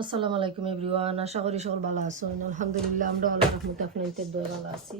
আসসালামু আলাইকুম এভরিওয়ান, আশা করি সকল ভালো আছেন। আলহামদুলিল্লাহ আমরা আল্লাহর রহমতে আপনাদের দয়া ভালো আছি।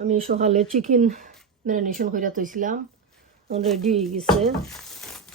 আমি সকালে চিকেন ম্যারিনেশন করে তৈছিলাম, রেডি হয়ে গেছে,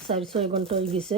4-6 ঘন্টা হয়ে গেছে।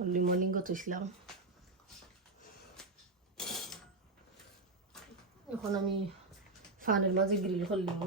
আর্লি মর্নিংও তৈছিলাম। এখন আমি ফানের মাঝে গ্রিল করলাম।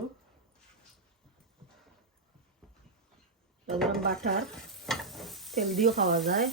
সাধারণ বাটার তেল দিয়েও খাওয়া যায়।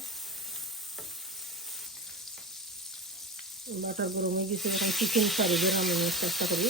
বাটার গরম হয়ে গেছে, এখন চিকেন ফ্রাই করে আমি চেষ্টা করি।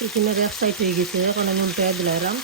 চিকেনের এক সাইড হয়ে গেছে, এখন আমি উল্টে দিলাম।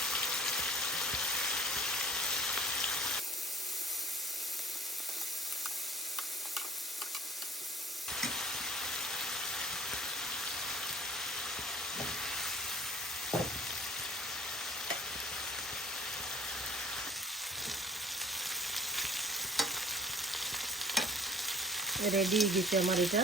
রেডি হয়ে গেছে আমার এটা।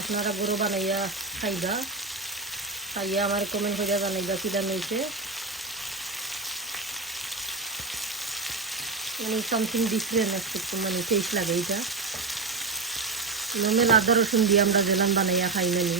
আপনারা গরু বানাইয়া খাইবা, খাইয়া আমার কমেন্ট করে জানাইবা কিনা হয়েছে। মানে সামথিং ডিফারেন্ট একটু মানে টেস্ট লাগে এটা। নর্মাল আদা রসুন দিয়ে আমরা জেলান বানাইয়া খাই নানি,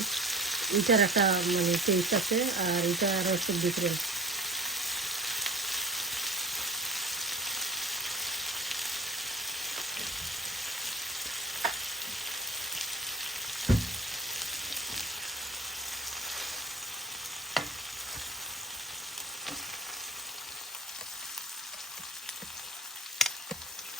এটার একটা মানে টেস্ট আছে, আর এটা আরও একটু ডিফারেন্ট।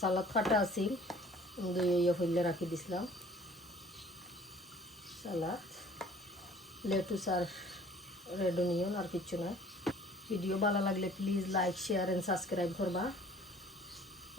সালাদ কাটা আছিল, ইয়ে ফেলে রাখি দিছিলাম। সালাদ, লেটুস আর রেড অনিয়ন, আর কিচ্ছু না। ভিডিও ভালো লাগলে please like, share and subscribe করবা,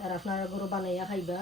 আর আপনারা গরু বানাইয়া খাইবা।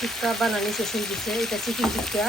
টিক্কা বানানি শেষ হয়ে গেছে। এটা চিকেন টিক্কা,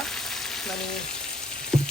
মানে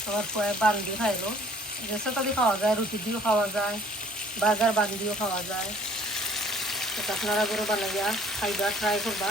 সবার পরে বান দিয়ে খাইলো। রেসাটা দিয়ে খাওয়া যায়, রুটি দিয়েও খাওয়া যায়, বাজার বান দিয়েও খাওয়া যায়। এটা আপনারা গরু বানাইয়া খাইবা, ট্রাই করবা,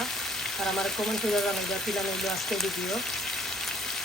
আর আমার কমেন্ট করে জানাইবা কিনা নিল আজকে ভিডিও।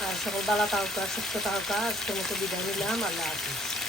আর সকল বালা তাহকা, সুস্থ তাহকা। আজকের মতো বিদায় নিলাম। আল্লাহ হাফিজ।